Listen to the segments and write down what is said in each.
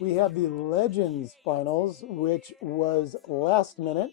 We have the Legends finals, which was last minute.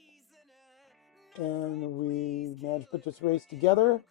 And we managed to put this race together.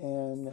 And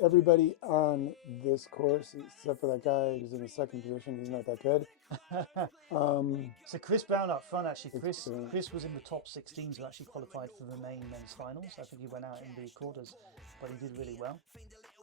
everybody on this course, except for that guy who's in the second position, he's not that good. So Chris Brown up front, actually. Chris was in the top 16, who actually qualified for the main men's finals. I think he went out in the quarters, but he did really well.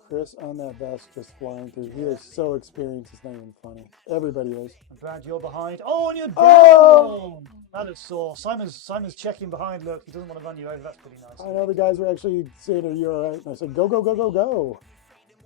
Chris on that vest just flying through. He is so experienced, it's not even funny. Everybody is. And Brad, you're behind. Oh, and you're down! Oh! That looks sore. Simon's checking behind. Look, he doesn't want to run you over. That's pretty nice. I know the guys were actually saying, "Are you all right?" And I said, "Go, go, go, go, go."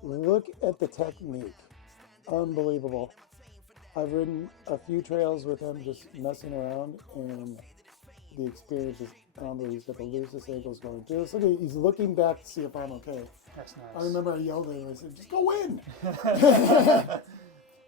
Look at the technique. Unbelievable. I've ridden a few trails with him just messing around, and the experience is unbelievable. He's got the loosest ankles going. Just look at, he's looking back to see if I'm okay. That's nice. I remember I yelled at him. I said, "Just go in."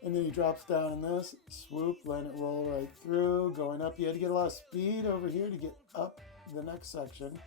And then he drops down in this, swoop, letting it roll right through, going up. You had to get a lot of speed over here to get up the next section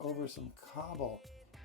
over some cobble.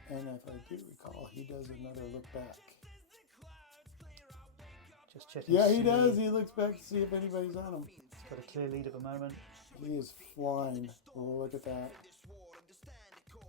And if I do recall, he does another look back. Just checking. Yeah, he does. He looks back to see if anybody's on him. He's got a clear lead at the moment. He is flying. Look at that.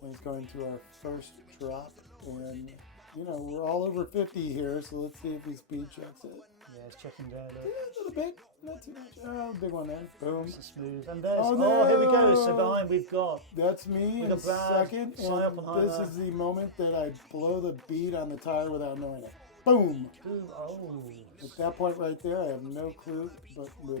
And he's going to our first drop. And, you know, we're all over 50 here, so let's see if he speed checks it. Yeah, he's checking down. Yeah, a little bit. Not too much. Oh, big one there. Boom. Nice and smooth. And there's, Oh, no. here we go. So behind we've got. That's me in second. And Oppenheimer. this is the moment that I blow the bead on the tire without knowing it. Boom. Boom. Oh. At that point right there, I have no clue, but the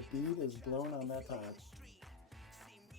bead is blown on that tire.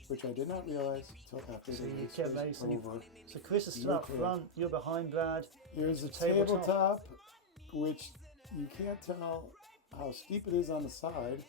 Which I did not realize until after the race was over. So Chris is still up front. You're behind Brad. Here's the tabletop, which you can't tell how steep it is on the side,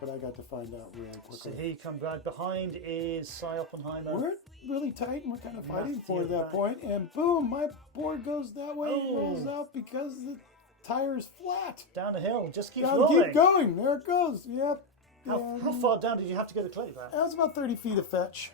but I got to find out really quickly. So here you come, Brad. Behind is Cy Oppenheimer. We're really tight and we're kind of fighting Mathew for that point, and boom, my board goes that way and rolls out because the tire is flat. Down the hill, just keep Down, rolling. keep going. There it goes. Yep. How far down did you have to go to clay, Brad? That was about 30 feet of fetch.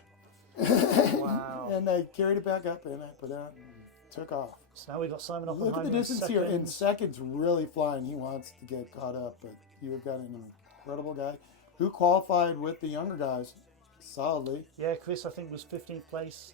Wow. And I carried it back up and I put it out and took off. So now we've got Simon Oppenheimer. Look at the distance here. In seconds, really flying. He wants to get caught up, but you've got an incredible guy who qualified with the younger guys solidly. Yeah, Chris, I think, was 15th place.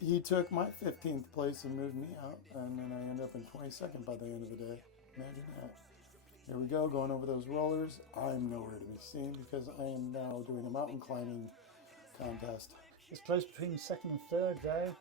He took my 15th place and moved me out, and then I ended up in 22nd by the end of the day. Imagine that. Here we go, going over those rollers. I'm nowhere to be seen because I am now doing a mountain climbing contest. It's close between second and third there.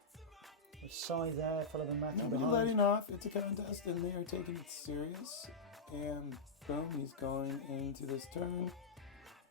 With Cy there, followed by Mathew Nobody behind. letting off. It's a contest, and they are taking it serious. And boom, he's going into this turn.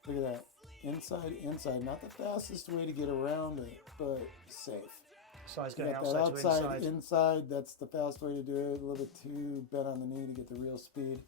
Look at that. Inside, inside. Not the fastest way to get around it, but safe. Cy's going outside to inside. That's the fast way to do it. A little bit too bent on the knee to get the real speed.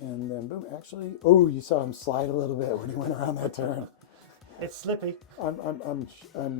And then boom, actually, oh, you saw him slide a little bit when he went around that turn. It's slippy. I'm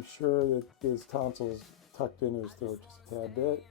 sure that his tonsils tucked into his throat just a tad bit.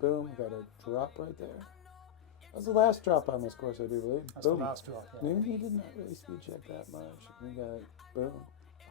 Boom, got a drop right there. That was the last drop on this course, I do believe. That's boom. The last drop, yeah. Maybe he did not really speed check that much. We got, boom,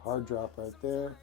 hard drop right there.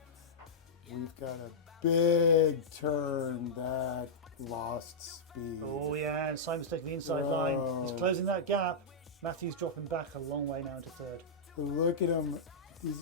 We've got a big turn that lost speed. Oh yeah, and Simon's taking the inside line. He's closing that gap. Matthew's dropping back a long way now to third. Look at him. He's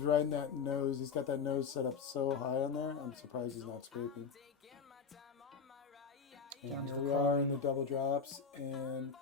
riding that nose. He's got that nose set up so high on there. I'm surprised he's not scraping. And here we are in the double drops, and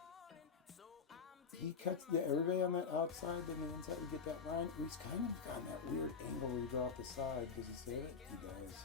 he cuts everybody on that outside, then the inside. We get that line. He's kind of got that weird angle where you drop the side. Does he save it? He does.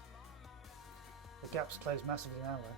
The gap's closed massively now, though.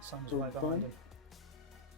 Simon's right behind him.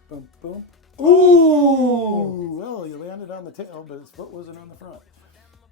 Boom, boom. Ooh! Well, he landed on the tail, but his foot wasn't on the front.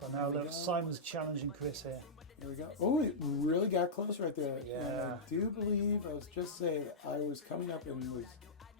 But now look, Simon's challenging Chris here. Here we go. Oh, it really got close right there. Yeah. And I do believe, I was just saying, I was coming up and was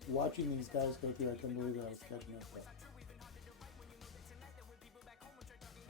watching these guys go through. I couldn't believe that I was catching up.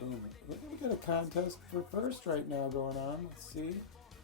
Boom. Look, we got a contest for first right now going on. Let's see.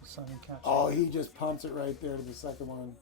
Simon catches. Oh, he just pumps it right there to the second one.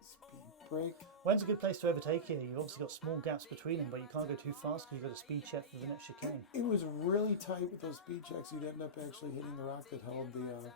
Speed break. When's a good place to overtake here? You've obviously got small gaps between them, but you can't go too fast because you've got a speed check for the next chicane. It was really tight with those speed checks. You'd end up actually hitting the rock that held the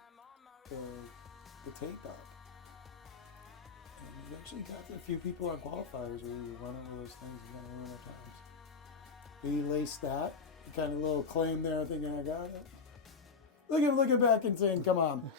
tape up. And We actually got a few people on qualifiers where we run over those things and ruin our times. We laced that. Kind of little claim there, thinking I got it. Look at him looking back and saying, "Come on,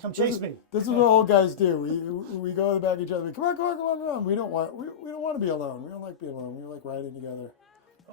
come chase me." This is what old guys do. We go to the back of each other. Come on, come on, come on, come on. We don't want to be alone. We don't like being alone. We like riding together.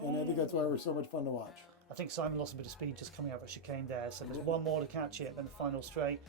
And I think that's why we're so much fun to watch. I think Simon lost a bit of speed just coming out of a chicane there, so there's one more to catch it, then the final straight.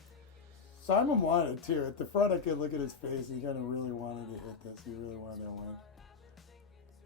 Simon wanted to. At the front, I could look at his face. He kind of really wanted to hit this. He really wanted to win.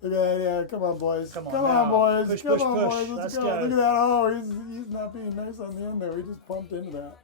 Look at that, yeah. Come on, boys. Come on, boys. Push, come push, on, push. boys. Let's go. Look at that. Oh, he's not being nice on the end there. He just pumped into that.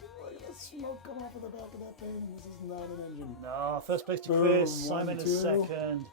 Look at the smoke come off of the back of that thing. This is not an engine. No, first place to Boom, Chris. Simon is 1-2. second.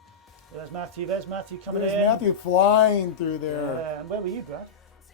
There's Matthew. There's Matthew coming There's in. Matthew flying through there. Yeah, and where were you, Brad?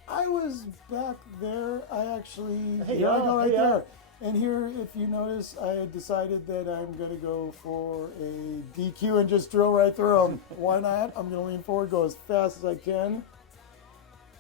I was back there. I actually. Hey, here I go right hey, there. And here, if you notice, I had decided that I'm going to go for a DQ and just drill right through him. Why not? I'm going to lean forward, go as fast as I can.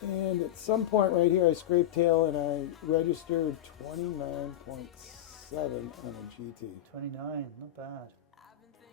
And at some point right here, I scraped tail and I registered 29.7 on a GT. 29, not bad.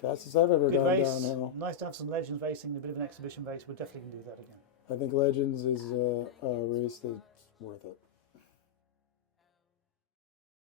Fastest I've ever Good gone race. downhill. Nice to have some Legends racing, a bit of an exhibition race. We're definitely going to do that again. I think Legends is a race that's worth it.